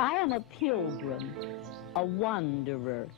I am a pilgrim, a wanderer.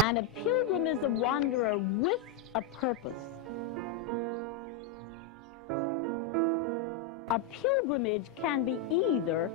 And a pilgrim is a wanderer with a purpose. A pilgrimage can be either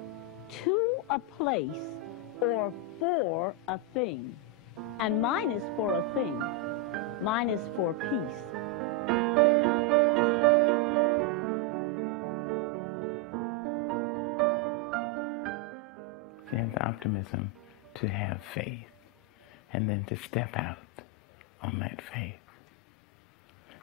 to a place or for a thing. And mine is for a thing. Mine is for peace. There's optimism to have faith and then to step out on that faith.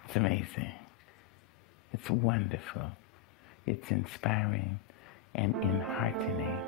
It's amazing. It's wonderful. It's inspiring and enheartening.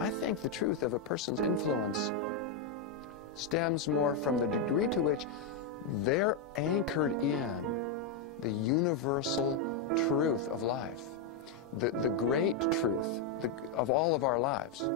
I think the truth of a person's influence stems more from the degree to which they're anchored in the universal truth of life, the great truth of all of our lives.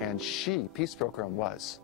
And she, Peace Pilgrim, was.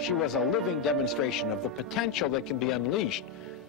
She was a living demonstration of the potential that can be unleashed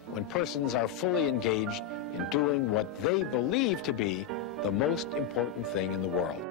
when persons are fully engaged in doing what they believe to be the most important thing in the world.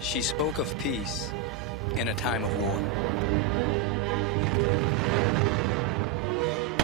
She spoke of peace in a time of war.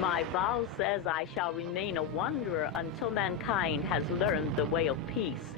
My vow says I shall remain a wanderer until mankind has learned the way of peace.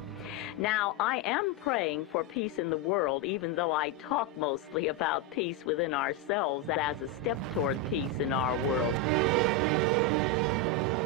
Now, I am praying for peace in the world, even though I talk mostly about peace within ourselves as a step toward peace in our world.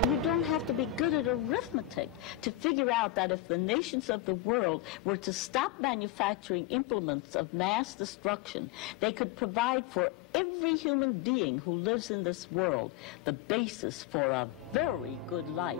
You don't have to be good at arithmetic to figure out that if the nations of the world were to stop manufacturing implements of mass destruction, they could provide for every human being who lives in this world the basis for a very good life.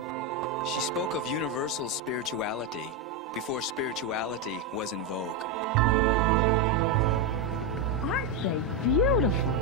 She spoke of universal spirituality before spirituality was in vogue. Aren't they beautiful?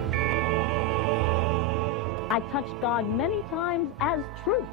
I touched God many times as truth.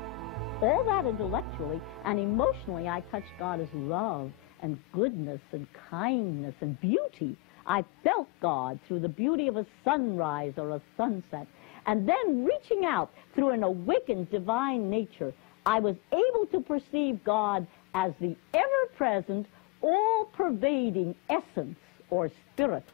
All that intellectually, and emotionally I touched God as love and goodness and kindness and beauty. I felt God through the beauty of a sunrise or a sunset. And then reaching out through an awakened divine nature, I was able to perceive God as the ever-present, all-pervading essence or spirit,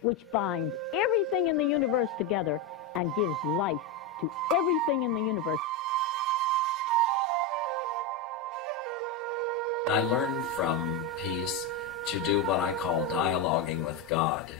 which binds everything in the universe together and gives life to everything in the universe. I learned from Peace to do what I call dialoguing with God,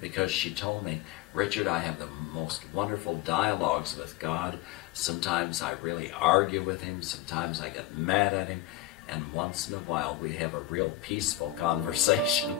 because she told me, Richard, I have the most wonderful dialogues with God. Sometimes I really argue with him, sometimes I get mad at him, and once in a while we have a real peaceful conversation.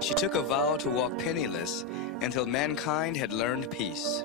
She took a vow to walk penniless until mankind had learned peace.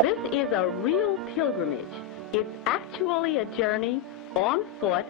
This is a real pilgrimage. It's actually a journey on foot.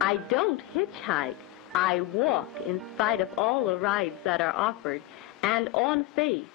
I don't hitchhike. I walk in spite of all the rides that are offered, and on faith.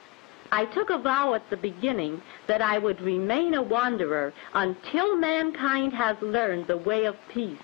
I took a vow at the beginning that I would remain a wanderer until mankind has learned the way of peace,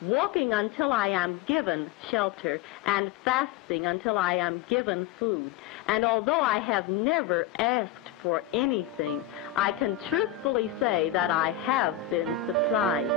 walking until I am given shelter, and fasting until I am given food. And although I have never asked for anything, I can truthfully say that I have been supplied.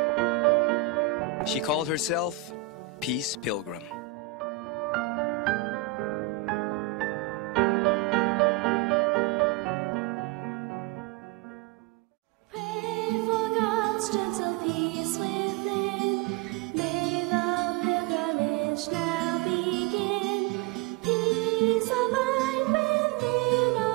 She called herself Peace Pilgrim.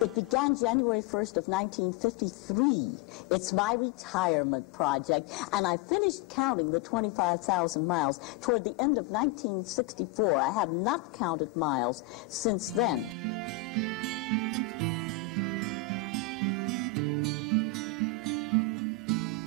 If the began January 1st of 1953. It's my retirement project, and I finished counting the 25,000 miles toward the end of 1964. I have not counted miles since then.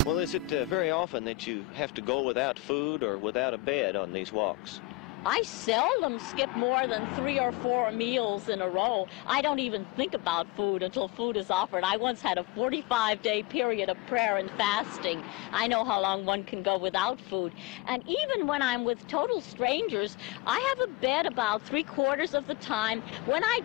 Well, is it very often that you have to go without food or without a bed on these walks? I seldom skip more than 3 or 4 meals in a row. I don't even think about food until food is offered. I once had a 45-day period of prayer and fasting. I know how long one can go without food. And even when I'm with total strangers, I have a bed about 3/4 of the time. When I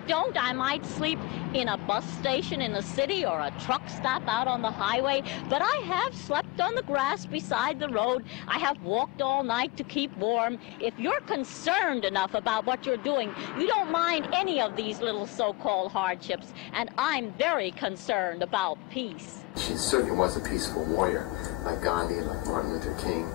don't, I might sleep in a bus station in a city or a truck stop out on the highway. But I have slept on the grass beside the road. I have walked all night to keep warm. If you're concerned enough about what you're doing, you don't mind any of these little so-called hardships, and I'm very concerned about peace. She certainly was a peaceful warrior, like Gandhi, like Martin Luther King,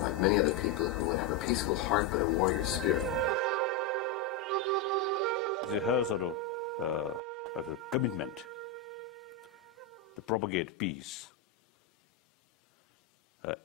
like many other people who would have a peaceful heart but a warrior spirit. Her sort of a commitment to propagate peace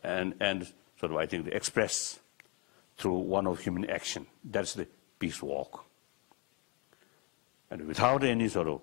and sort of, I think, to express through one of human action. That's the peace walk. And without any sort of,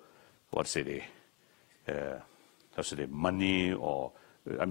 money or,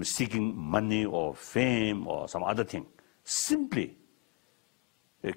seeking money or fame or some other thing. Simply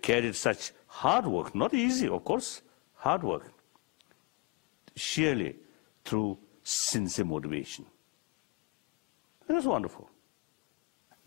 carried such hard work, not easy, of course, hard work, sheerly through sincere motivation. It was wonderful.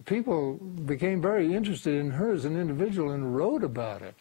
People became very interested in her as an individual and wrote about it.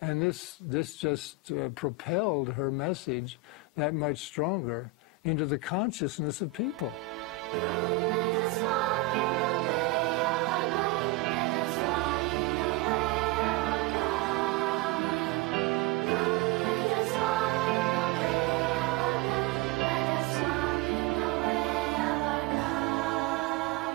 And this just propelled her message that much stronger into the consciousness of people.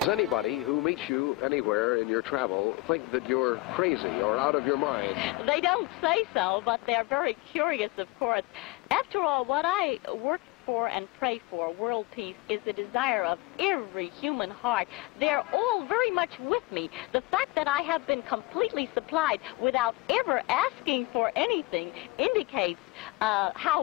Does anybody who meets you anywhere in your travel think that you're crazy or out of your mind? They don't say so, but they're very curious, of course. After all, what I work for and pray for, world peace, is the desire of every human heart. They're all very much with me. The fact that I have been completely supplied without ever asking for anything indicates how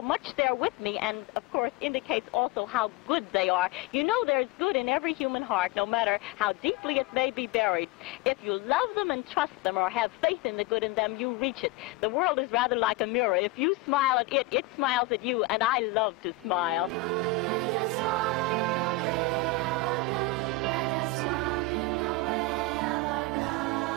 much they're with me, and of course indicates also how good they are. You know, there's good in every human heart, no matter how deeply it may be buried. If you love them and trust them or have faith in the good in them, you reach it. The world is rather like a mirror. If you smile at it, it smiles at you, and I love to smile.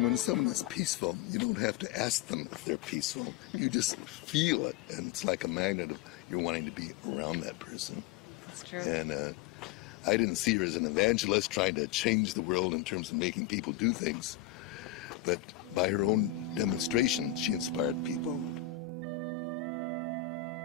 When someone is peaceful, you don't have to ask them if they're peaceful. You just feel it, and it's like a magnet of you're wanting to be around that person. That's true. And I didn't see her as an evangelist trying to change the world in terms of making people do things, but by her own demonstration, she inspired people.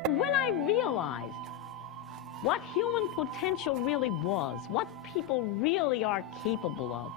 When I realized what human potential really was, what people really are capable of,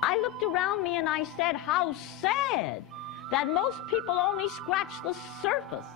I looked around me and I said, how sad that most people only scratch the surface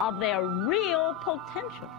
of their real potential.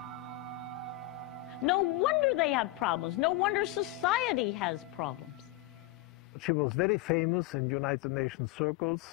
No wonder they have problems. No wonder society has problems. She was very famous in United Nations circles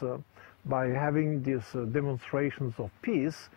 by having these demonstrations of peace,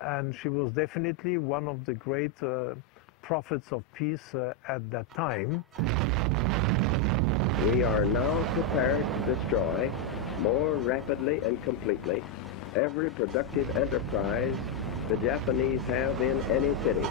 and she was definitely one of the great prophets of peace at that time. We are now prepared to destroy more rapidly and completely every productive enterprise the Japanese have in any city.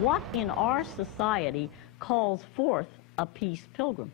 What in our society calls forth a peace pilgrim?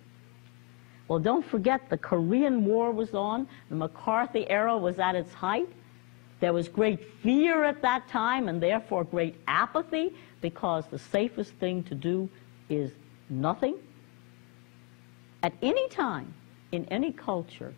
Well, don't forget the Korean War was on, the McCarthy era was at its height. There was great fear at that time and therefore great apathy, because the safest thing to do is nothing. At any time, in any culture,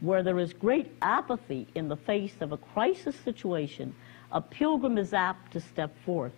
where there is great apathy in the face of a crisis situation, a pilgrim is apt to step forth.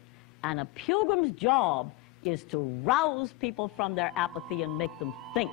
And a pilgrim's job is to rouse people from their apathy and make them think.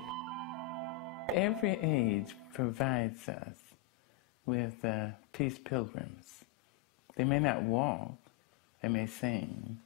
Every age provides us with peace pilgrims. They may not walk, they may sing.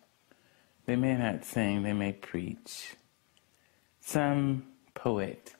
They may not sing, they may preach. Some poet,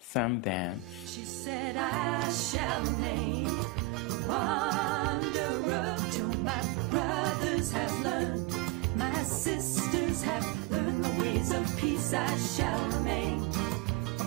some dance. She said, I shall remain wanderer till my brothers have learned, my sisters have learned the ways of peace. I shall remain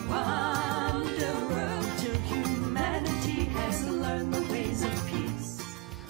wanderer till humanity has learned the ways of peace.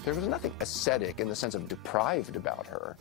There was nothing ascetic in the sense of deprived about her.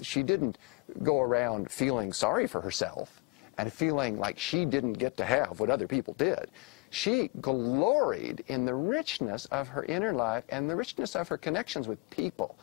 She didn't go around feeling sorry for herself and feeling like she didn't get to have what other people did. She gloried in the richness of her inner life and the richness of her connections with people,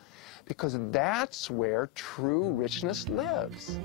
because that's where true richness lives.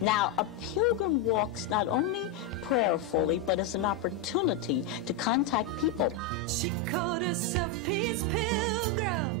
Now, a pilgrim walks not only prayerfully, but as an opportunity to contact people. She called herself Peace Pilgrim.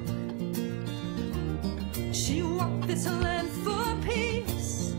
She walked this land for peace.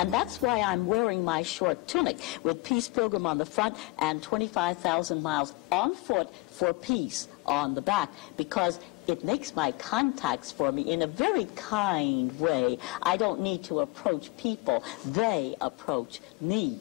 And that's why I'm wearing my short tunic with Peace Pilgrim on the front and 25,000 miles on foot for peace on the back, because it makes my contacts for me in a very kind way. I don't need to approach people. They approach me.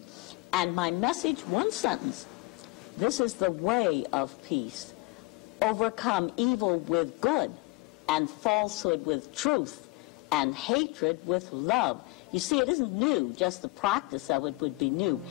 And my message, one sentence: this is the way of peace. Overcome evil with good, and falsehood with truth, and hatred with love. You see, it isn't new, just the practice of it would be new.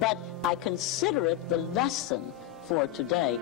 But I consider it the lesson for today.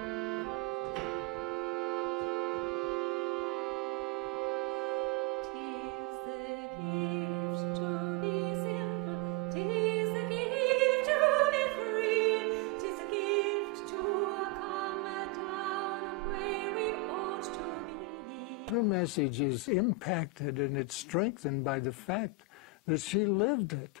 Her message is impacted and it's strengthened by the fact that she lived it.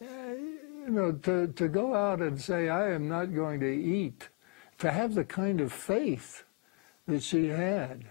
You know, to go out and say, I am not going to eat, to have the kind of faith that she had,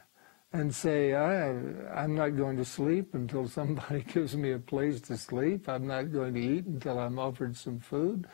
and say, I'm not going to sleep until somebody gives me a place to sleep. I'm not going to eat until I'm offered some food.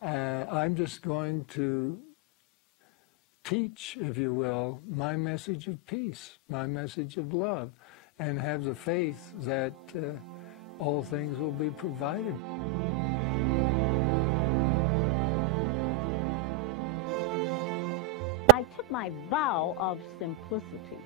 I'm just going to teach, if you will, my message of peace, my message of love, and have the faith that all things will be provided. I took my vow of simplicity.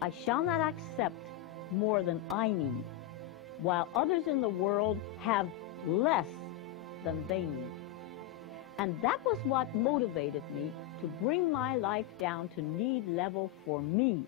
I shall not accept more than I need, while others in the world have less than they need. And that was what motivated me to bring my life down to need level for me.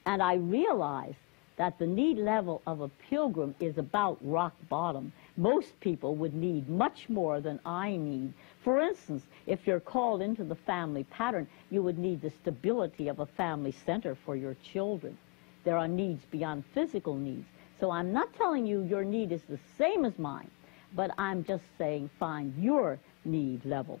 And I realized that the need level of a pilgrim is about rock bottom. Most people would need much more than I need. For instance, if you're called into the family pattern, you would need the stability of a family center for your children. There are needs beyond physical needs. So I'm not telling you your need is the same as mine, but I'm just saying find your need level.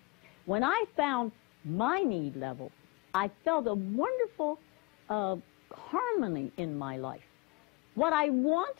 When I found my need level, I felt a wonderful harmony in my life. What I want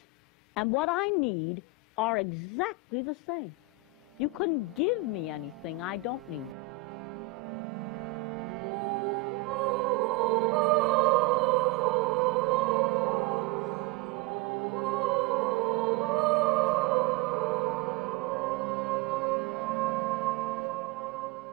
and what I need are exactly the same. You couldn't give me anything I don't need.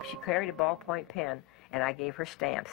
She carried a ballpoint pen, and I gave her stamps.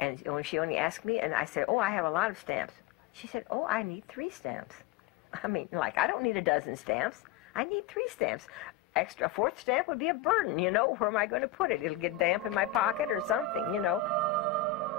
And when she only asked me, and I said, oh, I have a lot of stamps. She said, oh, I need 3 stamps. I mean, like, I don't need a dozen stamps. I need 3 stamps. Extra, a 4th stamp would be a burden, you know. Where am I going to put it? It'll get damp in my pocket or something, you know.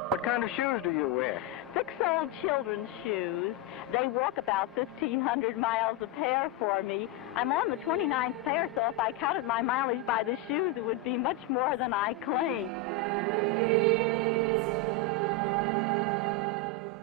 What kind of shoes do you wear? 6 old children's shoes. They walk about 1,500 miles a pair for me. I'm on the 29th pair, so if I counted my mileage by the shoes, it would be much more than I claim.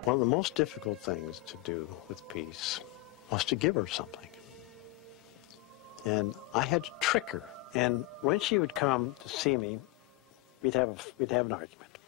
One of the most difficult things to do with peace was to give her something. And I had to trick her. And when she would come to see me, we'd have an argument.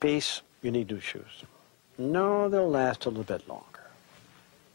Peace, you need new shoes. No, they'll last a little bit longer.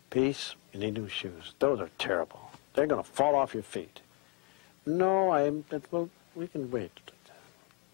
Peace, you need new shoes. Those are terrible. They're going to fall off your feet. No, well, we can wait.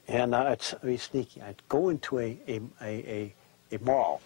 And I'd be sneaky. I'd go into a mall,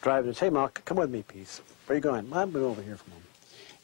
drive and say, "Mom, come with me, please." "Where are you going?" "I'm going over here for a moment."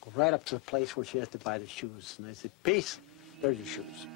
Go right up to the place where she has to buy the shoes. And I said, "Peace, there's your shoes."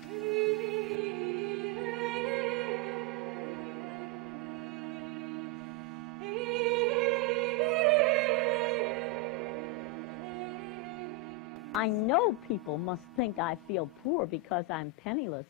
I know people must think I feel poor because I'm penniless,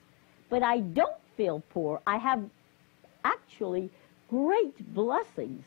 but I don't feel poor. I have actually great blessings,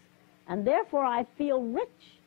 and therefore I feel rich.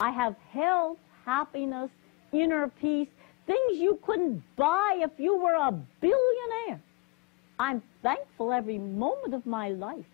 I have health, happiness, inner peace, things you couldn't buy if you were a billionaire. I'm thankful every moment of my life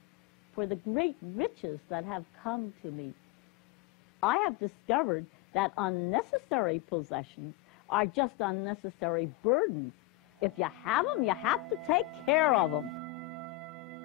for the great riches that have come to me. I have discovered that unnecessary possessions are just unnecessary burdens. If you have them, you have to take care of them.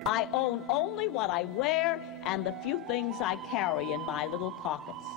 I own only what I wear and the few things I carry in my little pockets.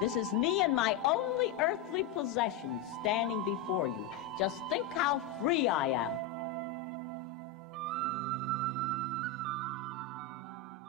This is me and my only earthly possessions standing before you. Just think how free I am.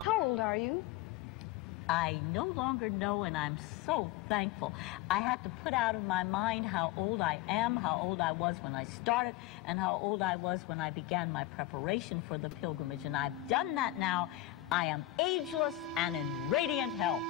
How old are you? I no longer know, and I'm so thankful. I had to put out of my mind how old I am, how old I was when I started, and how old I was when I began my preparation for the pilgrimage. And I've done that now. I am ageless and in radiant health.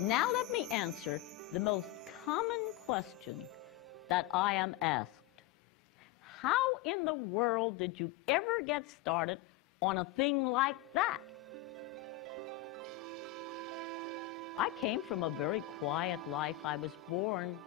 Now let me answer the most common question that I am asked. How in the world did you ever get started on a thing like that? I came from a very quiet life. I was born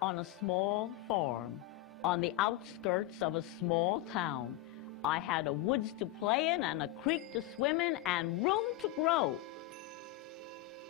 on a small farm on the outskirts of a small town. I had a woods to play in and a creek to swim in and room to grow.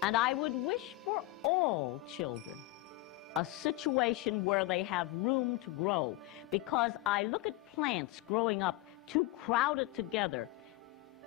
And I would wish for all children a situation where they have room to grow, because I look at plants growing up too crowded together,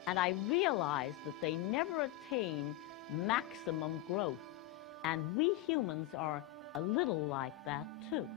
and I realize that they never attain maximum growth. And we humans are a little like that too.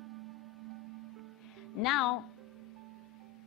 Now,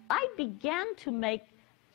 I began to make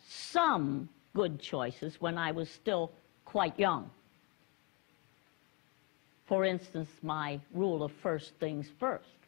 some good choices when I was still quite young. For instance, my rule of first things first.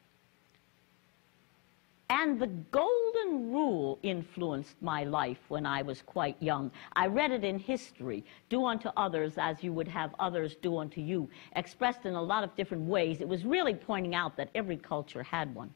And the golden rule influenced my life when I was quite young. I read it in history. Do unto others as you would have others do unto you, expressed in a lot of different ways. It was really pointing out that every culture had one.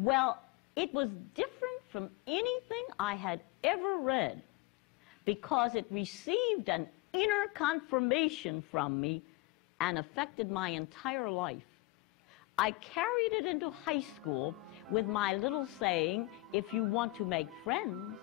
Well, it was different from anything I had ever read because it received an inner confirmation from me and affected my entire life. I carried it into high school with my little saying, if you want to make friends,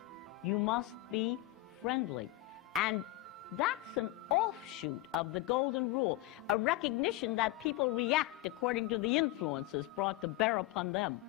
you must be friendly. And that's an offshoot of the golden rule, a recognition that people react according to the influences brought to bear upon them.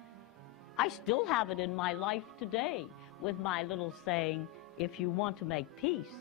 I still have it in my life today with my little saying, if you want to make peace,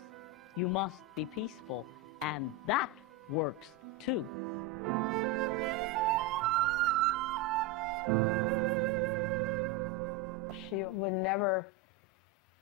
you must be peaceful. And that works too. She would never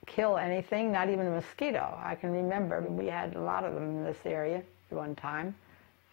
kill anything, not even a mosquito. I can remember, we had a lot of them in this area at one time.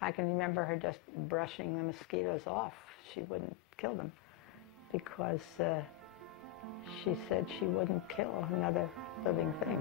I can remember her just brushing the mosquitoes off. She wouldn't kill them because she said she wouldn't kill another living thing.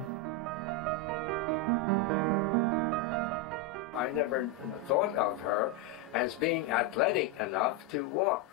I never thought of her as being athletic enough to walk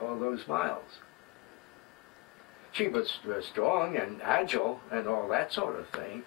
all those miles. She was strong and agile and all that sort of thing,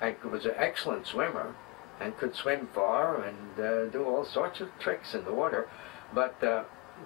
and was an excellent swimmer and could swim far and do all sorts of tricks in the water. But,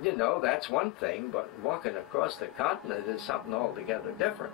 you know, that's one thing, but walking across the continent is something altogether different.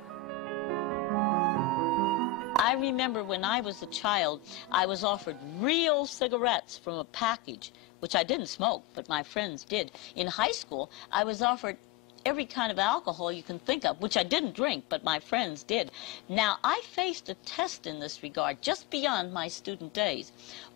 I remember when I was a child, I was offered real cigarettes from a package, which I didn't smoke, but my friends did. In high school, I was offered every kind of alcohol you can think of, which I didn't drink, but my friends did. Now, I faced a test in this regard just beyond my student days.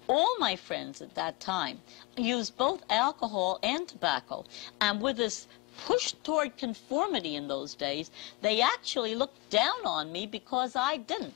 All my friends at that time used both alcohol and tobacco, and with this push toward conformity in those days, they actually looked down on me because I didn't.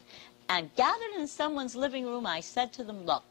And gathered in someone's living room, I said to them, look,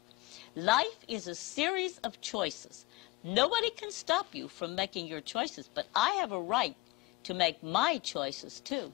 life is a series of choices. Nobody can stop you from making your choices, but I have a right to make my choices too.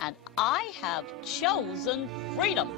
And I have chosen freedom.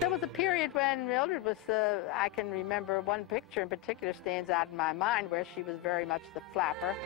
There was a period when Mildred was, I can remember one picture in particular stands out in my mind where she was very much the flapper.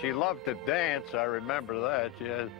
She loved to dance, I remember that. She had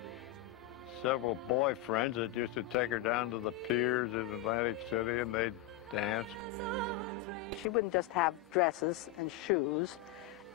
several boyfriends that used to take her down to the piers in Atlantic City and they'd dance. She wouldn't just have dresses and shoes.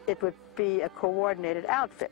It would be a coordinated outfit.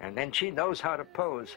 And then she knows how to pose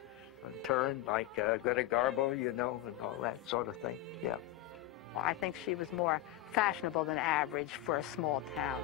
and turn like Greta Garbo, you know, and all that sort of thing. Yeah. Well, I think she was more fashionable than average for a small town.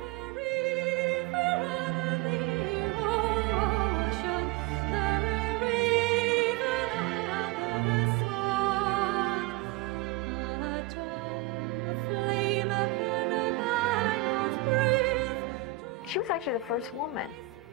She was actually the first woman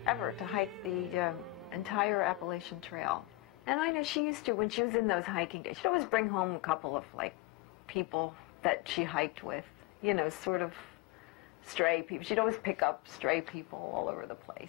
ever to hike the entire Appalachian Trail. And I know she used to, when she was in those hiking days, she'd always bring home a couple of, like, people that she hiked with, you know, sort of stray people. She'd always pick up stray people all over the place.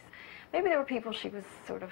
Maybe there were people she was sort of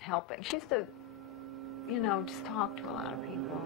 helping. She used to, you know, just talk to a lot of people.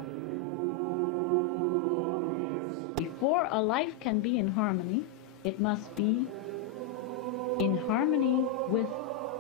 Before a life can be in harmony, it must be in harmony with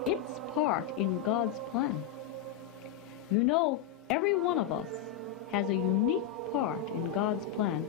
its part in God's plan. You know, every one of us has a unique part in God's plan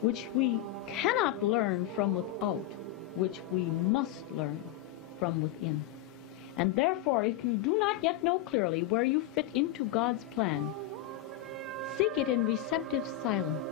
which we cannot learn from without, which we must learn from within. And therefore, if you do not yet know clearly where you fit into God's plan, seek it in receptive silence.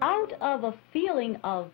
Out of a feeling of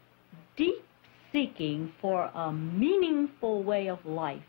deep seeking for a meaningful way of life,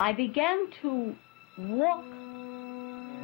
I began to walk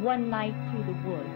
one night through the woods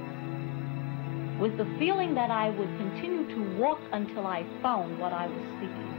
with the feeling that I would continue to walk until I found what I was seeking.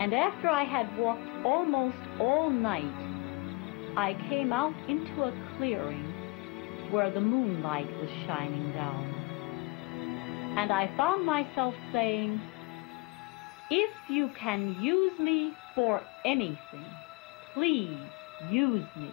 And after I had walked almost all night, I came out into a clearing where the moonlight was shining down. And I found myself saying, if you can use me for anything, please use me.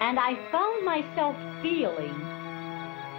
And I found myself feeling,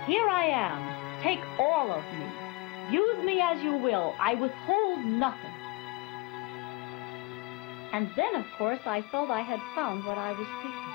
here I am, take all of me, use me as you will, I withhold nothing. And then, of course, I felt I had found what I was seeking.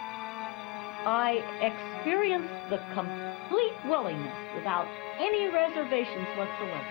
I experienced the complete willingness, without any reservations whatsoever,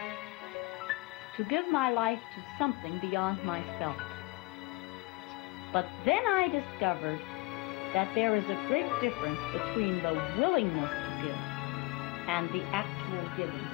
to give my life to something beyond myself. But then I discovered that there is a great difference between the willingness to give and the actual giving.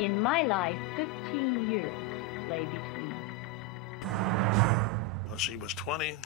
In my life, 15 years lay between. Well, she was 20,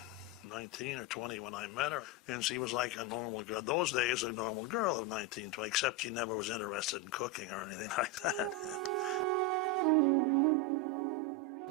19 or 20 when I met her, and she was like a normal girl. Those days, a normal girl of 19, 20, except she never was interested in cooking or anything like that.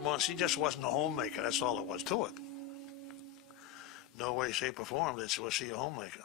Well, she just wasn't a homemaker. That's all there was to it. No way, shape, or form was she a homemaker.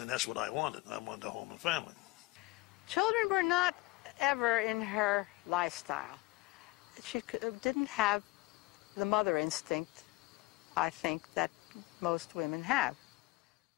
And that's what I wanted. I wanted a home and family. Children were not ever in her lifestyle. She didn't have the mother instinct, I think, that most women have.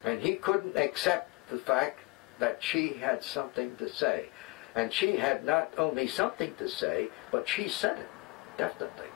And he couldn't accept the fact that she had something to say. And she had not only something to say, but she said it, definitely.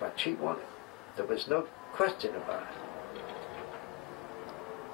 But she wanted. There was no question about it.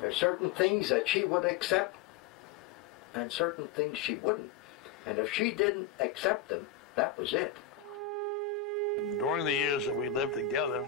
There are certain things that she would accept and certain things she wouldn't. And if she didn't accept them, that was it. During the years that we lived together,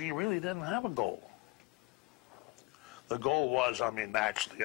she really didn't have a goal. The goal was, naturally,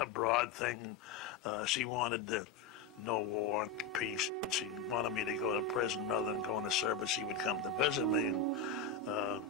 a broad thing. She wanted no war, peace. She wanted me to go to prison rather than go into service. She would come to visit me. And,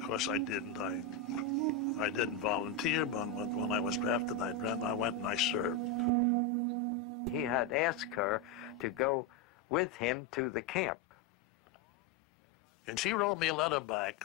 of course, I didn't. I didn't volunteer, but when I was drafted, I went and I served. He had asked her to go with him to the camp. And she wrote me a letter back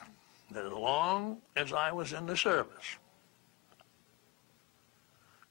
that as long as I was in the service,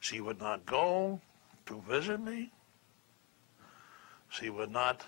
she would not go to visit me. She would not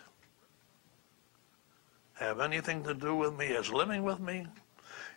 have anything to do with me as living with me.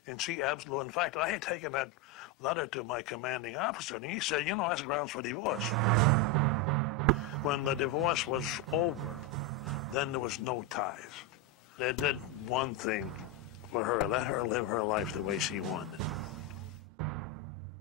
And she absolutely, in fact, I had taken that letter to my commanding officer, and he said, that's grounds for divorce. When the divorce was over, then there was no ties. They did one thing for her, let her live her life the way she wanted.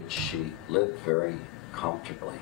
She lived very comfortably,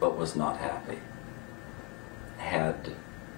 but was not happy. Had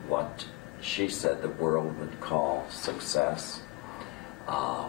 what she said the world would call success,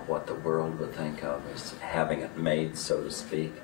what the world would think of as having it made, so to speak,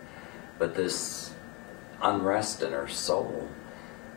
but this unrest in her soul.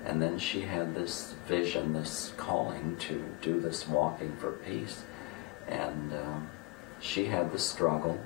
And then she had this vision, this calling to do this walking for peace. And she had the struggle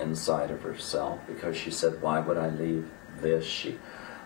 inside of herself because she said, why would I leave this? She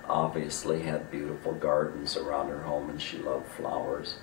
obviously had beautiful gardens around her home and she loved flowers.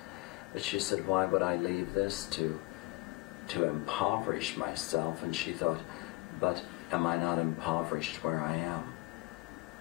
But she said, why would I leave this to impoverish myself? And she thought, but am I not impoverished where I am?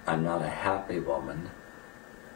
I'm not a happy woman.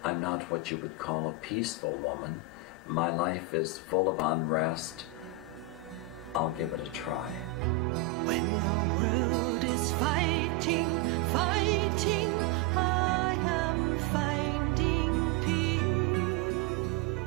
I'm not what you would call a peaceful woman. My life is full of unrest. I'll give it a try. When the world is fighting, I am finding peace.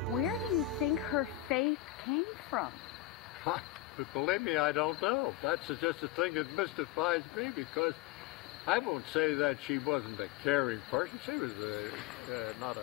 Where do you think her faith came from? But believe me, I don't know. That's just a thing that mystifies me, because I won't say that she wasn't a caring person. She was not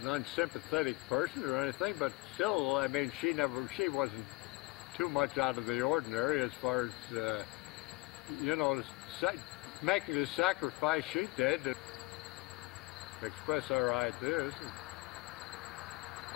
an unsympathetic person or anything, but still, she wasn't too much out of the ordinary as far as, making the sacrifice she did to express her ideas.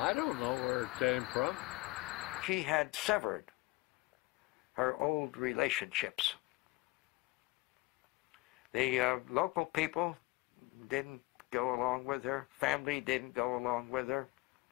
I don't know where it came from. She had severed her old relationships. The local people didn't go along with her, family didn't go along with her,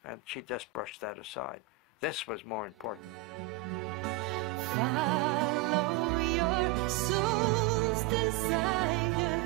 and she just brushed that aside. This was more important. Follow your soul's desire,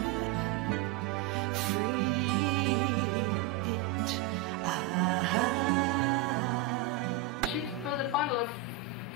free it. She was a bundle of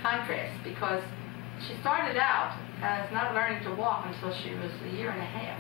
contrasts because she started out as not learning to walk until she was a year and a half,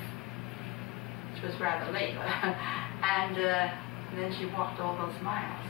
which was rather late. And then she walked all those miles.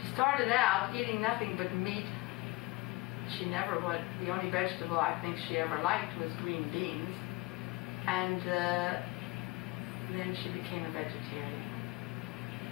She started out eating nothing but meat. She never would. The only vegetable I think she ever liked was green beans. And then she became a vegetarian.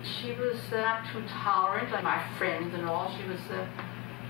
She was not too tolerant, like my friends and all. She was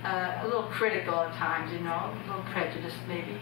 a little critical at times, a little prejudiced maybe.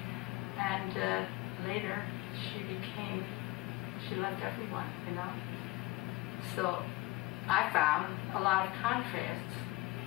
And later, she loved everyone, So I found a lot of contrasts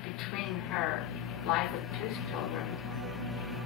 between her life with Pilgrim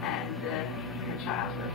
and her childhood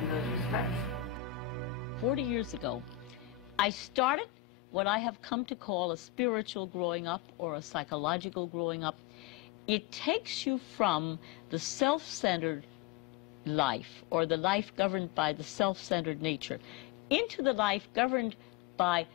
in those respects. 40 years ago, I started what I have come to call a spiritual growing up or a psychological growing up. It takes you from the self-centered life, or the life governed by the self-centered nature, into the life governed by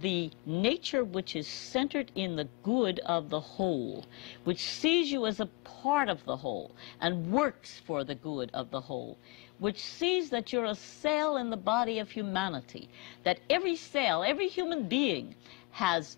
the nature which is centered in the good of the whole, which sees you as a part of the whole and works for the good of the whole, which sees that you're a cell in the body of humanity, that every cell, every human being has,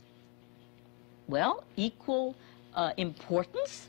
well, equal importance,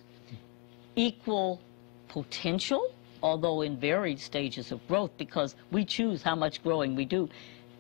equal potential, although in varied stages of growth, because we choose how much growing we do,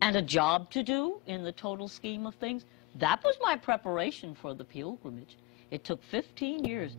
and a job to do in the total scheme of things. That was my preparation for the pilgrimage. It took 15 years.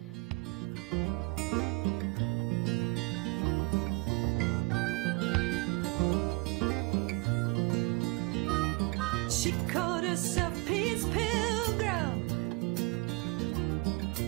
She called herself Peace Pilgrim.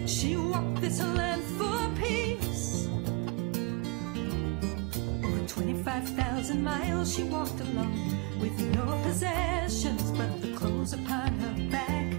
She walked this land for peace. Over 25,000 miles she walked alone, with no possessions but the clothes upon her back.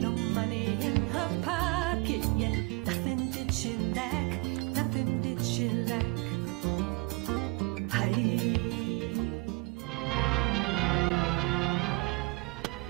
No money in her pocket, yet nothing did she lack. Nothing did she lack.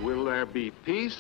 Will there be peace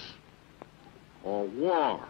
or war?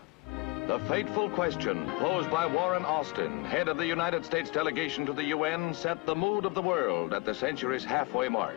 The fateful question posed by Warren Austin, head of the United States delegation to the UN, set the mood of the world at the century's halfway mark.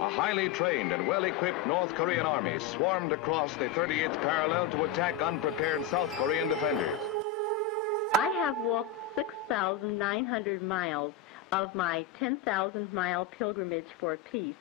A highly trained and well-equipped North Korean army swarmed across the 38th parallel to attack unprepared South Korean defenders. I have walked 6,900 miles of my 10,000-mile pilgrimage for peace.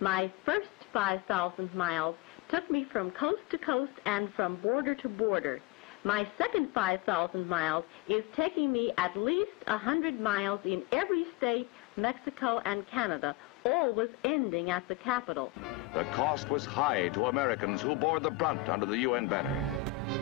My first 5,000 miles took me from coast to coast and from border to border. My second 5,000 miles is taking me at least 100 miles in every state, Mexico, and Canada, always ending at the capital. The cost was high to Americans who bore the brunt under the UN banner.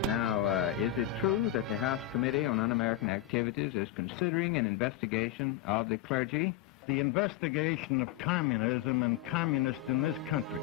Now, is it true that the House Committee on Un-American Activities is considering an investigation of the clergy? The investigation of communism and communists in this country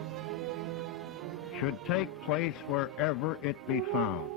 should take place wherever it be found.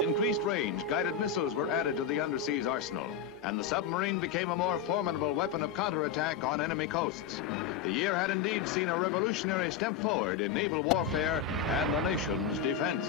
Increased range guided missiles were added to the underseas arsenal, and the submarine became a more formidable weapon of counterattack on enemy coasts. The year had indeed seen a revolutionary step forward in naval warfare and the nation's defense.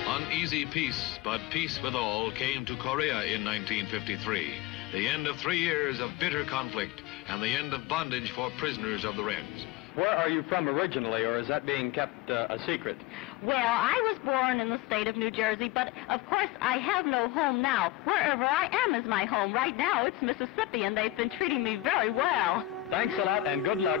Uneasy peace, but peace withal, came to Korea in 1953. The end of 3 years of bitter conflict and the end of bondage for prisoners of the Reds. Where are you from originally, or is that being kept a secret? Well, I was born in the state of New Jersey, but of course I have no home now. Wherever I am is my home. Right now it's Mississippi, and they've been treating me very well. Thanks a lot, and good luck,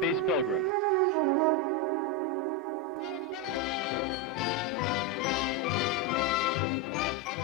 Peace Pilgrim.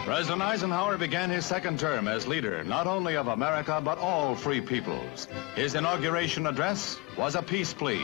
President Eisenhower began his second term as leader, not only of America, but all free peoples. His inauguration address was a peace plea.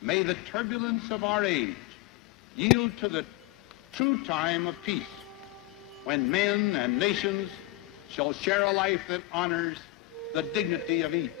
May the turbulence of our age yield to the true time of peace, when men and nations shall share a life that honors the dignity of each.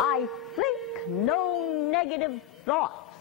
I think no negative thoughts,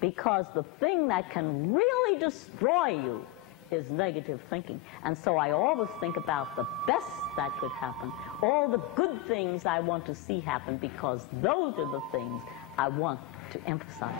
because the thing that can really destroy you is negative thinking. And so I always think about the best that could happen, all the good things I want to see happen, because those are the things I want to emphasize.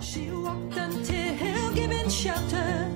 She walked until given shelter,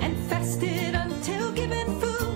and fasted until given food.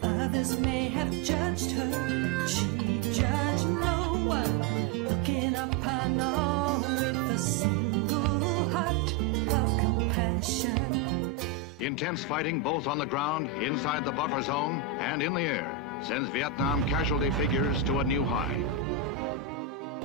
Though others may have judged her, she judged no one, looking upon all with a single heart of compassion. Intense fighting both on the ground, inside the buffer zone, and in the air sends Vietnam casualty figures to a new high.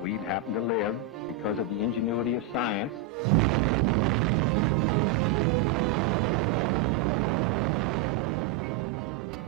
We've happened to live because of the ingenuity of science.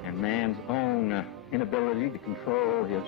And man's own inability to control his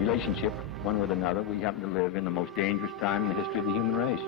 relationship one with another. We happen to live in the most dangerous time in the history of the human race.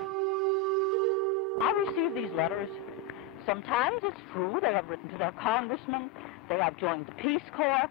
I receive these letters. Sometimes it's true they have written to their congressman, they have joined the Peace Corps.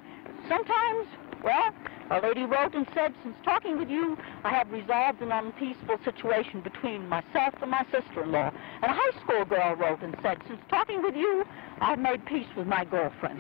Sometimes, well, a lady wrote and said, since talking with you, I have resolved an unpeaceful situation between myself and my sister-in-law. And a high school girl wrote and said, since talking with you, I've made peace with my girlfriend.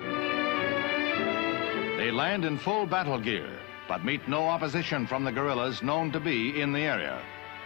They land in full battle gear, but meet no opposition from the guerrillas known to be in the area.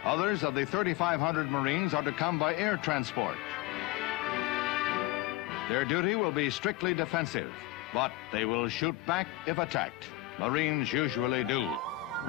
Others of the 3,500 Marines are to come by air transport. Their duty will be strictly defensive. But they will shoot back if attacked. Marines usually do.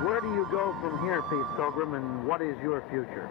Where do you go from here, Peace Pilgrim, and what is your future?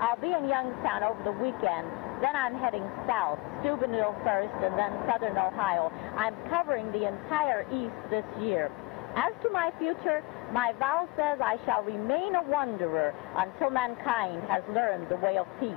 I'll be in Youngstown over the weekend. Then I'm heading south, Steubenville first, and then southern Ohio. I'm covering the entire East this year. As to my future, my vow says I shall remain a wanderer until mankind has learned the way of peace.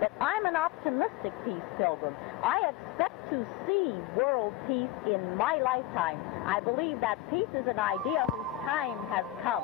But I'm an optimistic peace pilgrim. I expect to see world peace in my lifetime. I believe that peace is an idea whose time has come.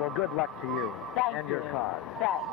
Well, good luck to you and your cause. Thanks.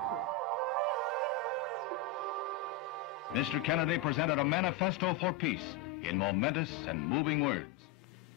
Mr. Kennedy presented a manifesto for peace in momentous and moving words.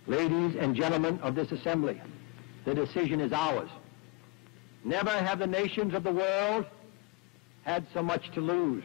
Ladies and gentlemen of this assembly, the decision is ours. Never have the nations of the world had so much to lose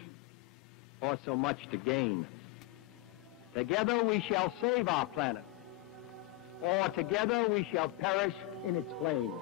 or so much to gain. Together we shall save our planet, or together we shall perish in its flames.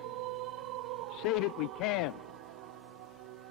Save it we can,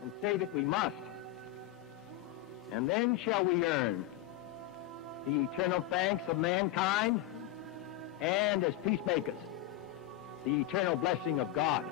and save it we must. And then shall we earn the eternal thanks of mankind, and as peacemakers, the eternal blessing of God.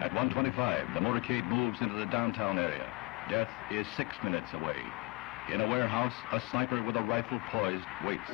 At 1:25, the motorcade moves into the downtown area. Death is 6 minutes away. In a warehouse, a sniper with a rifle poised waits.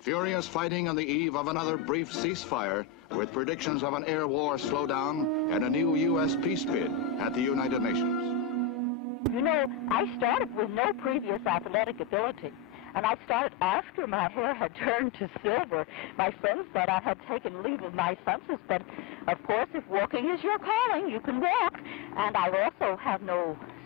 Furious fighting on the eve of another brief ceasefire, with predictions of an air war slowdown and a new U.S. peace bid at the United Nations. You know, I started with no previous athletic ability, and I started after my hair had turned to silver. My friends thought I had taken leave of my senses, but of course, if walking is your calling, you can walk. And I also have no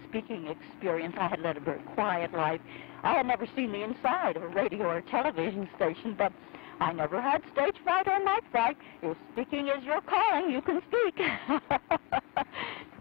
speaking experience. I had led a very quiet life. I had never seen the inside of a radio or television station, but I never had stage fright or night fright. If speaking is your calling, you can speak.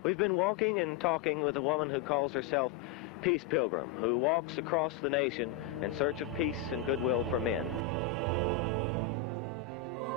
We've been walking and talking with a woman who calls herself Peace Pilgrim, who walks across the nation in search of peace and goodwill for men.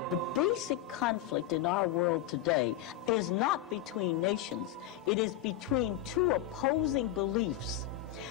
The basic conflict in our world today is not between nations. It is between two opposing beliefs.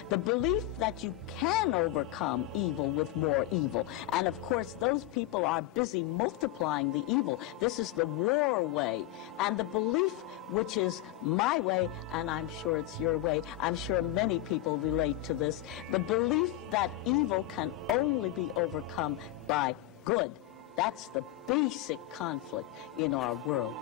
The belief that you can overcome evil with more evil. And of course, those people are busy multiplying the evil. This is the war way. And the belief, which is my way, and I'm sure it's your way, I'm sure many people relate to this, the belief that evil can only be overcome by good. That's the basic conflict in our world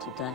today.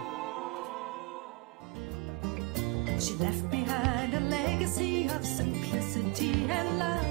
She left behind a legacy of simplicity and love.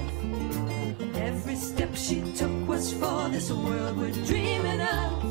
Every step she took was for this world we're dreaming of.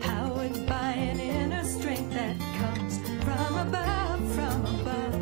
Powered by an inner strength that comes from above, from above.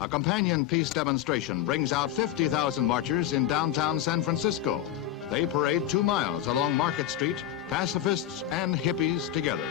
A companion peace demonstration brings out 50,000 marchers in downtown San Francisco. They parade 2 miles along Market Street, pacifists and hippies together.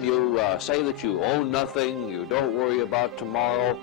You say that you own nothing, you don't worry about tomorrow,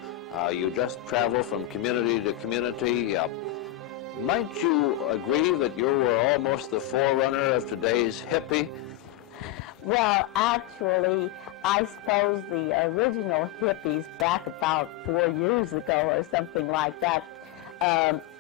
you just travel from community to community. Might you agree that you were almost the forerunner of today's hippie? Well, actually, I suppose the original hippies back about 4 years ago or something like that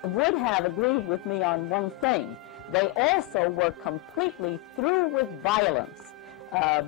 would have agreed with me on one thing. They also were completely through with violence.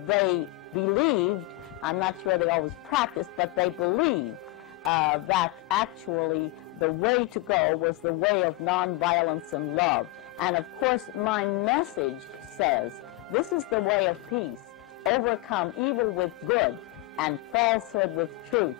They believed, I'm not sure they always practiced, but they believed that actually the way to go was the way of nonviolence and love. And of course, my message says, this is the way of peace. Overcome evil with good, and falsehood with truth,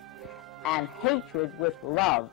and hatred with love.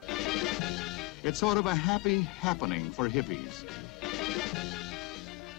It's sort of a happy happening for hippies.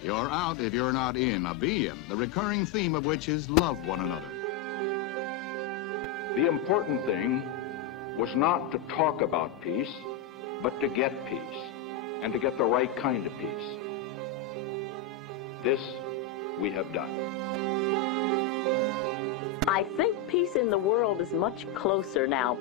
You're out if you're not in, a be in, the recurring theme of which is love one another. The important thing was not to talk about peace, but to get peace, and to get the right kind of peace. This we have done. I think peace in the world is much closer now.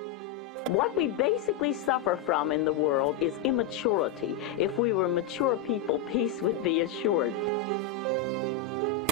What we basically suffer from in the world is immaturity. If we were mature people, peace would be assured.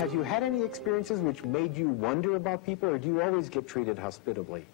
Have you had any experiences which made you wonder about people, or do you always get treated hospitably?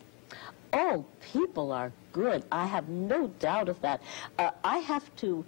Oh, people are good. I have no doubt of that. I have to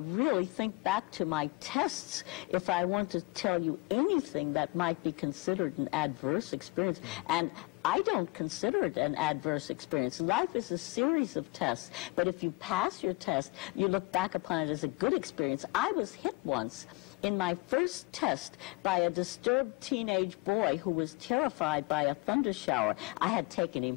really think back to my tests if I want to tell you anything that might be considered an adverse experience. And I don't consider it an adverse experience. Life is a series of tests, but if you pass your test, you look back upon it as a good experience. I was hit once in my first test by a disturbed teenage boy who was terrified by a thunder shower. I had taken him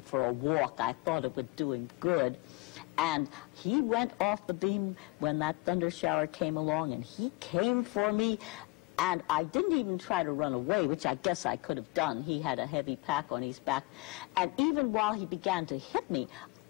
for a walk. I thought it would do him good. And he went off the beam when that thunder shower came along, and he came for me. And I didn't even try to run away, which I guess I could have done. He had a heavy pack on his back. And even while he began to hit me,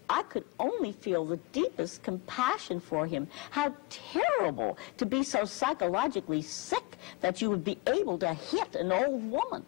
I could only feel the deepest compassion for him. How terrible to be so psychologically sick that you would be able to hit an old woman.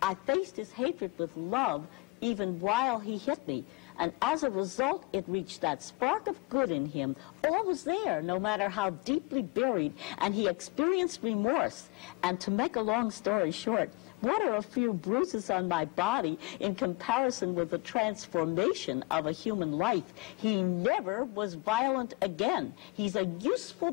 I faced his hatred with love even while he hit me. And as a result, it reached that spark of good in him. All was there, no matter how deeply buried, and he experienced remorse. And to make a long story short, what are a few bruises on my body in comparison with the transformation of a human life? He never was violent again. He's a useful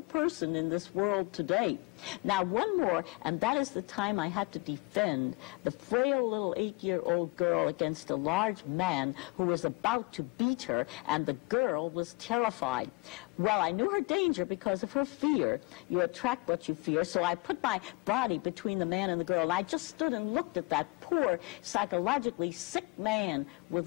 person in this world today. Now, one more, and that is the time I had to defend the frail little 8-year-old girl against a large man who was about to beat her, and the girl was terrified. Well, I knew her danger because of her fear. You attract what you fear, so I put my body between the man and the girl, and I just stood and looked at that poor, psychologically sick man with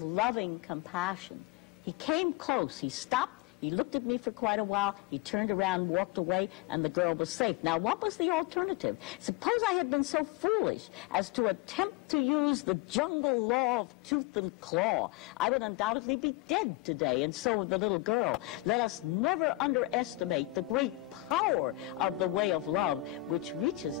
loving compassion. He came close. He stopped. He looked at me for quite a while. He turned around, walked away, and the girl was safe. Now, what was the alternative? Suppose I had been so foolish as to attempt to use the jungle law of tooth and claw. I would undoubtedly be dead today, and so would the little girl. Let us never underestimate the great power of the way of love, which reaches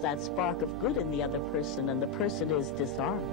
that spark of good in the other person, and the person is disarmed.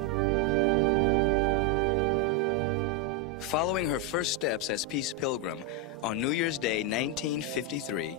Following her first steps as Peace Pilgrim, on New Year's Day 1953,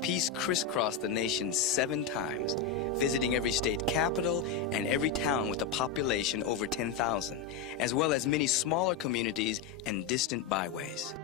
Peace crisscrossed the nation 7 times, visiting every state capital and every town with a population over 10,000, as well as many smaller communities and distant byways.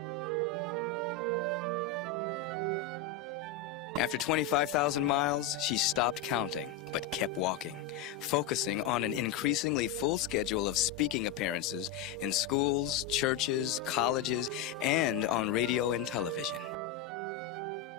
After 25,000 miles, she stopped counting, but kept walking, focusing on an increasingly full schedule of speaking appearances in schools, churches, colleges, and on radio and television.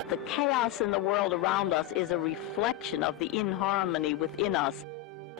The chaos in the world around us is a reflection of the inharmony within us.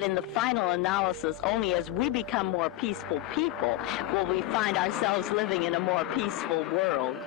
In the final analysis, only as we become more peaceful people will we find ourselves living in a more peaceful world.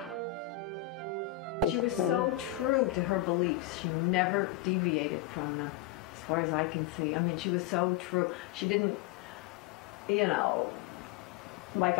She was so true to her beliefs. She never deviated from them, as far as I can see. I mean, she was so true. She didn't, you know, like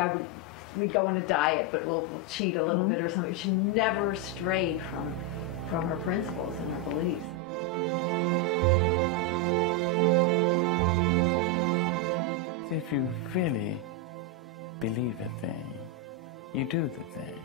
we'd go on a diet, but we'll cheat a little bit or something. She never strayed from her principles and her beliefs. If you really believe a thing, you do the thing.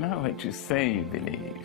Not what you say you believe.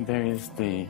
There is the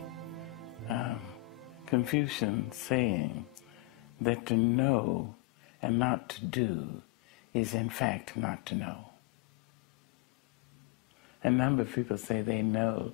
Confucian saying that to know and not to do is in fact not to know. A number of people say they know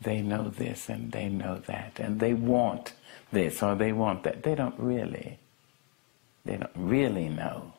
this and they know that and they want this or they want that. They don't really know.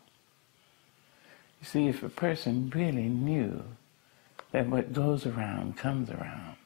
You see, if a person really knew that what goes around comes around,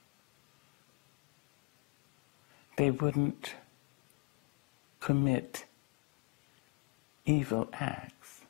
they wouldn't commit evil acts.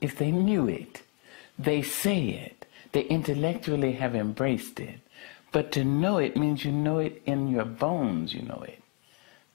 If they knew it, they say it, they intellectually have embraced it, but to know it means you know it in your bones, you know it.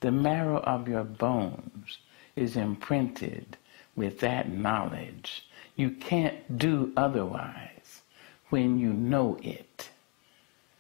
The marrow of your bones is imprinted with that knowledge. You can't do otherwise when you know it.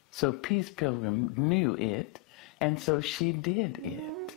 So Peace Pilgrim knew it, and so she did it.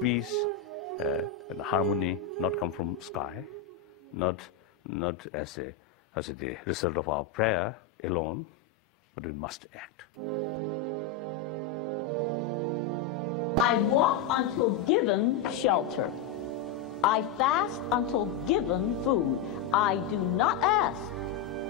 Peace and harmony not come from sky, not as the result of our prayer. alone, but we must act. I walk until given shelter. I fast until given food. I do not ask.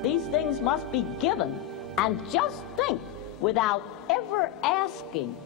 These things must be given. And just think, without ever asking,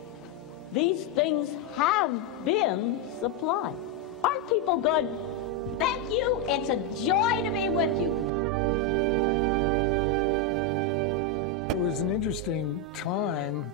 these things have been supplied. Aren't people good? Thank you. It's a joy to be with you. It was an interesting time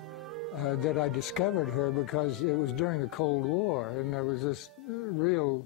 that I discovered her, because it was during the Cold War, and there was this real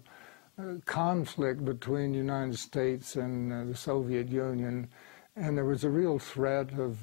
conflict between the United States and the Soviet Union, and there was a real threat of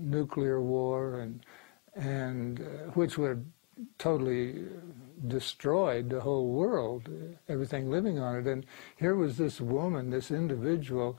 nuclear war, and which would have totally destroyed the whole world, everything living on it. And here was this woman, this individual,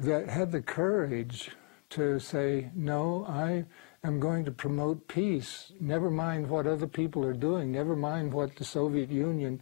that had the courage to say, no, I am going to promote peace. Never mind what other people are doing. Never mind what the Soviet Union,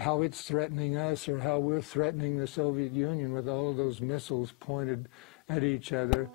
how it's threatening us, or how we're threatening the Soviet Union with all of those missiles pointed at each other.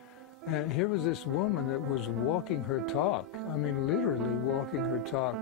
And here was this woman that was walking her talk. I mean, literally walking her talk,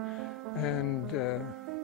and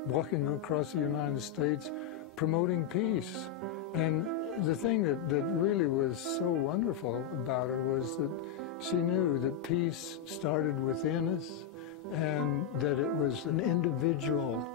walking across the United States promoting peace. And the thing that really was so wonderful about her was that she knew that peace started within us, and that it was an individual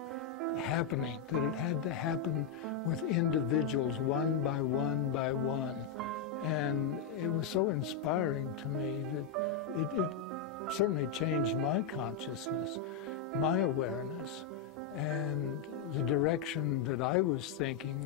happening, that it had to happen with individuals, one by one by one. And it was so inspiring to me that it certainly changed my consciousness, my awareness, and the direction that I was thinking,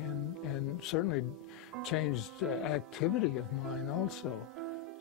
and certainly changed activity of mine also.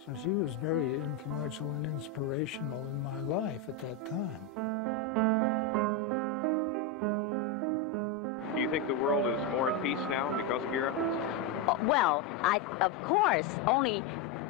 So she was very influential and inspirational in my life at that time. Do you think the world is more at peace now because of your efforts? Well, of course, only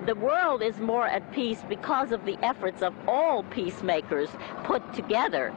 the world is more at peace because of the efforts of all peacemakers put together.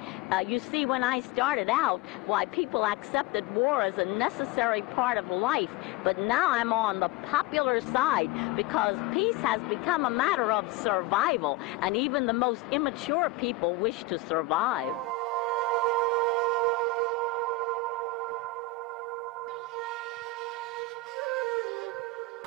You see, when I started out, why people accepted war as a necessary part of life, but now I'm on the popular side because peace has become a matter of survival, and even the most immature people wish to survive.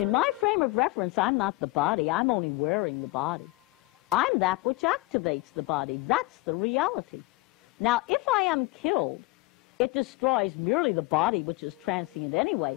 In my frame of reference, I'm not the body. I'm only wearing the body. I'm that which activates the body. That's the reality. Now, if I am killed, it destroys merely the body, which is transient anyway.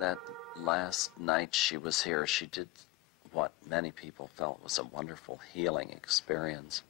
That last night she was here, she did what many people felt was a wonderful healing experience.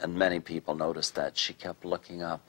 And many people noticed that. She kept looking up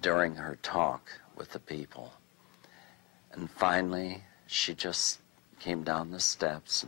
during her talk with the people. And finally, she just came down the steps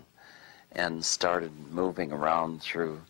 and started moving around through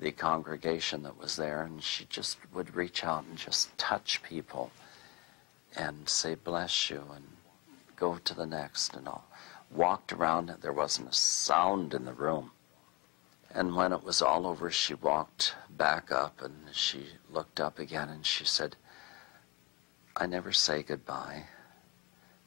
the congregation that was there, and she just would reach out and just touch people and say, bless you, and go to the next, and all. Walked around, there wasn't a sound in the room. And when it was all over, she walked back up, and she looked up again, and she said, I never say goodbye,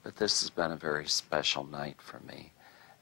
but this has been a very special night for me,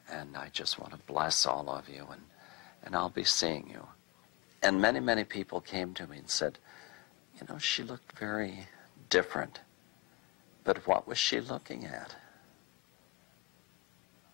and I just want to bless all of you, and I'll be seeing you. And many, many people came to me and said, you know, she looked very different, but what was she looking at?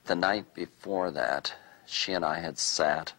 The night before that, she and I had sat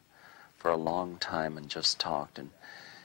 for a long time and just talked, and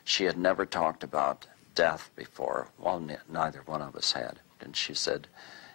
she had never talked about death before. Well, neither one of us had. And she said,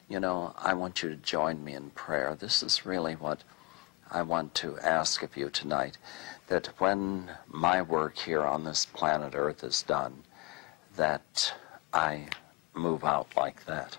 you know, I want you to join me in prayer. This is really what I want to ask of you tonight, that when my work here on this planet Earth is done, that I move out like that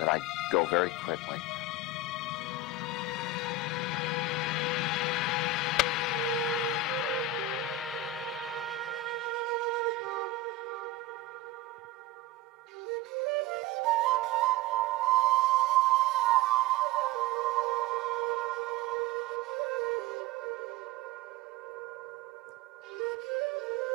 I go very quickly.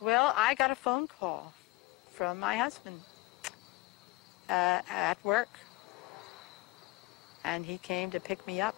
Well, I got a phone call from my husband at work, and he came to pick me up.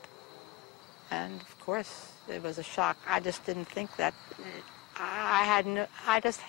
And of course, it was a shock. I just didn't think that. I just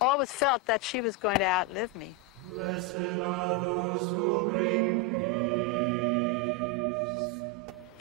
always felt that she was going to outlive me. Blessed are those who bring peace.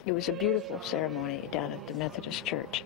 It was a beautiful ceremony down at the Methodist Church.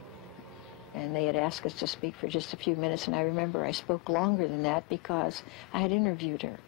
And they had asked us to speak for just a few minutes, and I remember I spoke longer than that because I had interviewed her.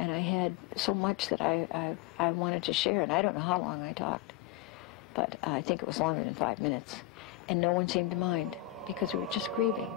And I had so much that I wanted to share, and I don't know how long I talked. But I think it was longer than 5 minutes. And no one seemed to mind, because we were just grieving.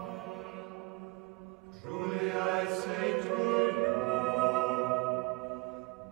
Truly I say to you,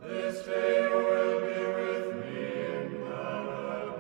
this day you will be with me in paradise.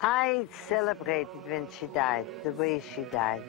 I celebrated when she died, the way she died,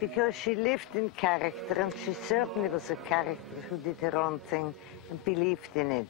because she lived in character, and she certainly was a character who did her own thing and believed in it.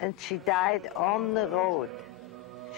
And she died on the road.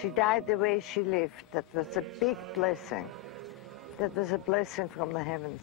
She died the way she lived. That was a big blessing. That was a blessing from the heavens.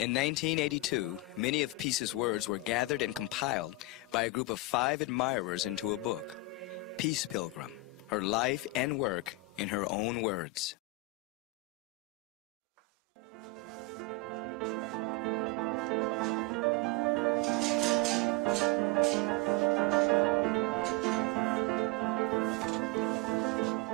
In 1982, many of Peace's words were gathered and compiled by a group of 5 admirers into a book, Peace Pilgrim, Her Life and Work in Her Own Words.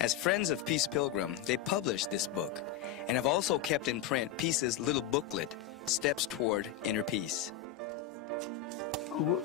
As friends of Peace Pilgrim, they published this book and have also kept in print Peace's little booklet, Steps Toward Inner Peace.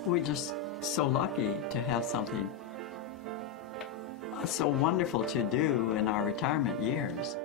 We're just so lucky to have something so wonderful to do in our retirement years.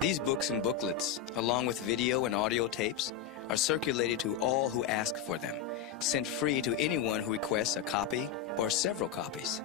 These books and booklets, along with video and audio tapes, are circulated to all who ask for them, sent free to anyone who requests a copy or several copies.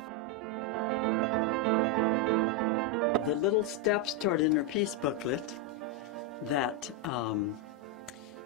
The little Steps Toward Inner Peace booklet that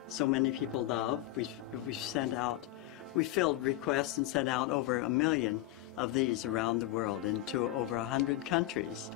so many people love, we've sent out, we filled requests and sent out over 1 million of these around the world into over 100 countries.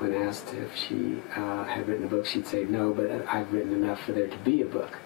When asked if she had written a book, she'd say no, but I've written enough for there to be a book.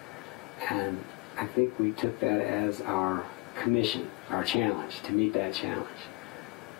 And I think we took that as our commission, our challenge, to meet that challenge,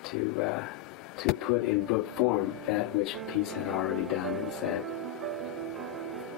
to put in book form that which Peace had already done and said.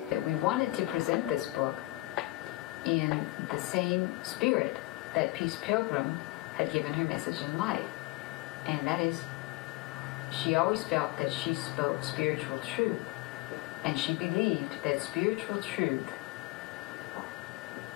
That we wanted to present this book in the same spirit that Peace Pilgrim had given her message in life. And that is, she always felt that she spoke spiritual truth. And she believed that spiritual truth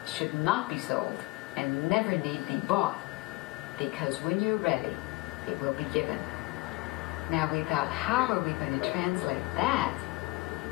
should not be sold and never need be bought, because when you're ready, it will be given. Now we thought, how are we going to translate that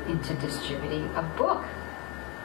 into distributing a book?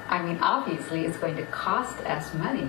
I mean, obviously it's going to cost us money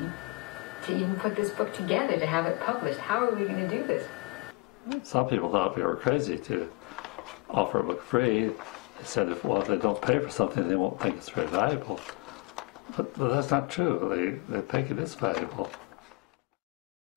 to even put this book together, to have it published. How are we going to do this? Some people thought we were crazy to offer a book free. They said, if they don't pay for something, they won't think it's very valuable. But that's not true. They think it is valuable.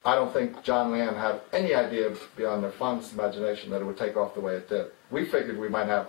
I don't think John and Ann had any idea beyond their fondest imagination that it would take off the way it did. We figured we might have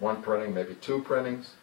1 printing, maybe 2 printings.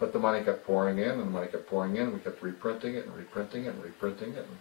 But the money kept pouring in, and the money kept pouring in. We kept reprinting it and reprinting it and reprinting it. And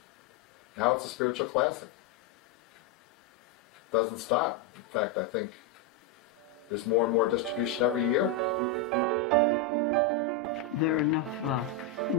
now it's a spiritual classic. It doesn't stop. In fact, I think there's more and more distribution every year. There are enough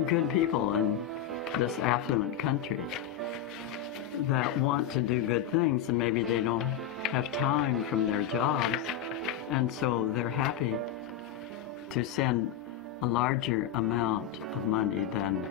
good people in this affluent country that want to do good things, and maybe they don't have time from their jobs, and so they're happy to send a larger amount of money than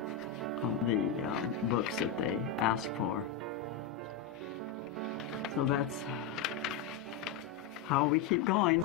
the books that they ask for. So that's how we keep going.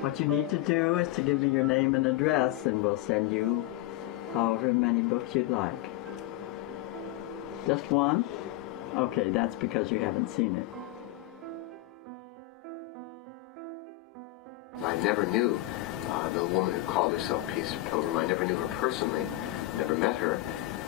What you need to do is to give me your name and address, and we'll send you however many books you'd like. Just 1? Okay, that's because you haven't seen it. I never knew the woman who called herself Peace Pilgrim. I never knew her personally, never met her.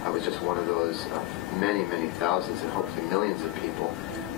I was just one of those many, many thousands and hopefully millions of people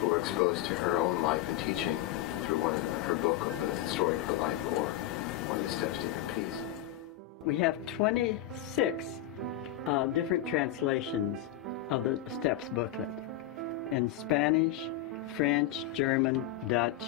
who were exposed to her own life and teaching through her book of the story of her life, or one of the steps to inner peace. We have 26 different translations of the Steps booklet in Spanish, French, German, Dutch,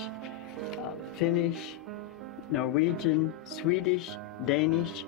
Finnish, Norwegian, Swedish, Danish,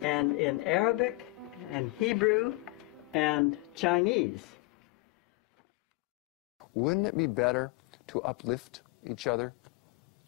and in Arabic and Hebrew and Chinese. Wouldn't it be better to uplift each other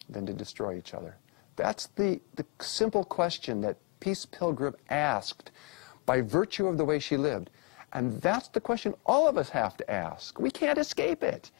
than to destroy each other? That's the simple question that Peace Pilgrim asked by virtue of the way she lived. And that's the question all of us have to ask. We can't escape it.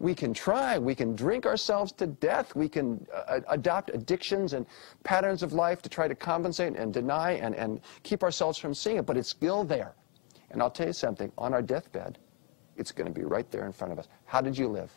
We can try, we can drink ourselves to death, we can adopt addictions and patterns of life to try to compensate and deny and keep ourselves from seeing it, but it's still there. And I'll tell you something, on our deathbed, it's going to be right there in front of us. How did you live?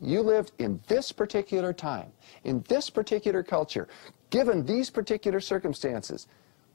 You lived in this particular time, in this particular culture, given these particular circumstances.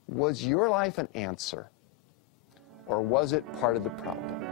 Was your life an answer, or was it part of the problem?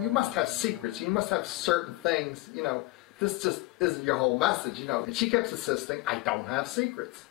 You must have secrets. You must have certain things. You know, this just isn't your whole message. You know, and she kept insisting, "I don't have secrets."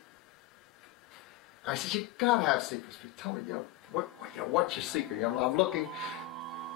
I said, "You gotta have secrets. Tell me, what's your secret?" You know, I'm looking.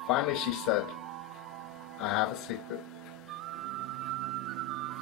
Finally, she said, "I have a secret,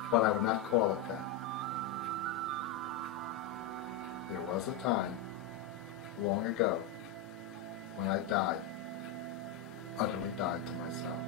but I would not call it that. There was a time, long ago, when I died, utterly died to myself."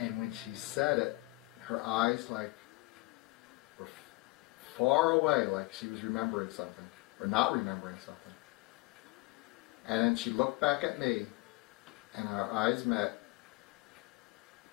And when she said it, her eyes were far away, like she was remembering something, or not remembering something. And then she looked back at me, and our eyes met,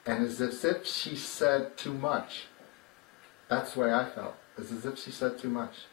and as if she said too much. That's the way I felt, as if she said too much.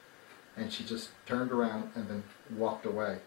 And she just turned around and then walked away.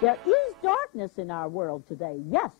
There is darkness in our world today, yes.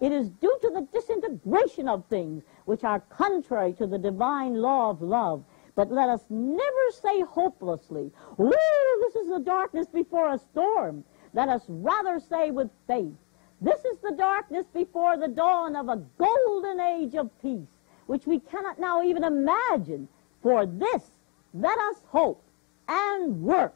It is due to the disintegration of things which are contrary to the divine law of love. But let us never say hopelessly, "Ooh, this is the darkness before a storm." Let us rather say with faith, "This is the darkness before the dawn of a golden age of peace, which we cannot now even imagine. For this, let us hope and work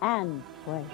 and pray."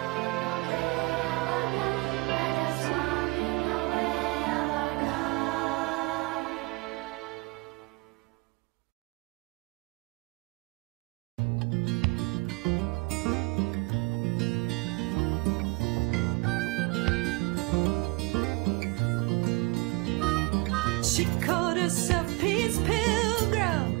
She called herself Peace Pilgrim.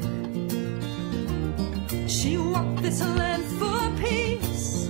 She walked this land for peace.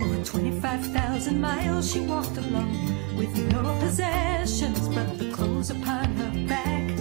Over 25,000 miles she walked along, with no possessions but the clothes upon her back.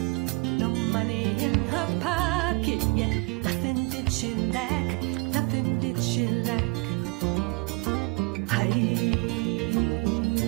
No money in her pocket, yet nothing did she lack. Nothing did she lack.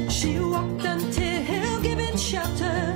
She walked until given shelter,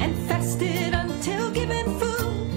and fasted until given food.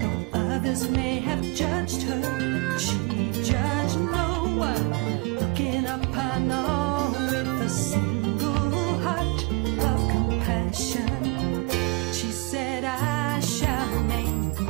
Though others may have judged her, she judged no one, looking upon all with a single heart of compassion. She said, "I shall remain a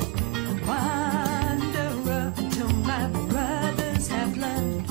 wanderer until my brothers have learned,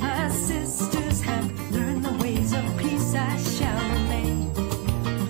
my sisters have learned the ways of peace. I shall remain a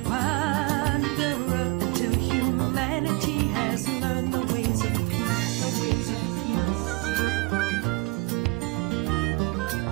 wanderer until humanity has learned the ways of peace, the ways of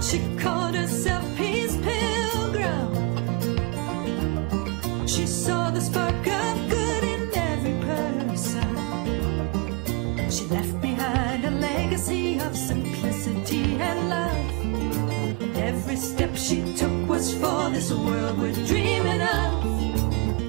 peace." She called herself Peace Pilgrim. She left behind a legacy of simplicity and love. Every step she took was for this world we're dreaming of,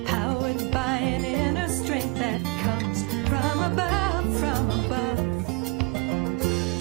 powered by an inner strength that comes from above, from above.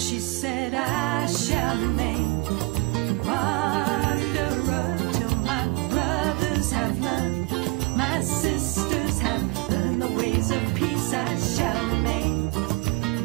She said, I shall remain wanderer till my brothers have learned, my sisters have learned the ways of peace. I shall remain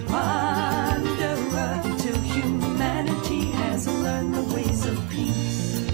wanderer till humanity has learned the ways of peace.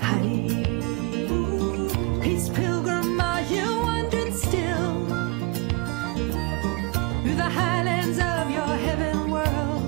Hi, peace pilgrim, are you wandering still through the highlands of your heaven world?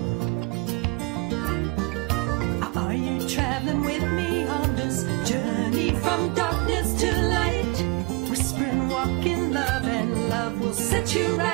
Are you traveling with me on this journey from darkness to light? Whisper and walk in love, and love will set you right.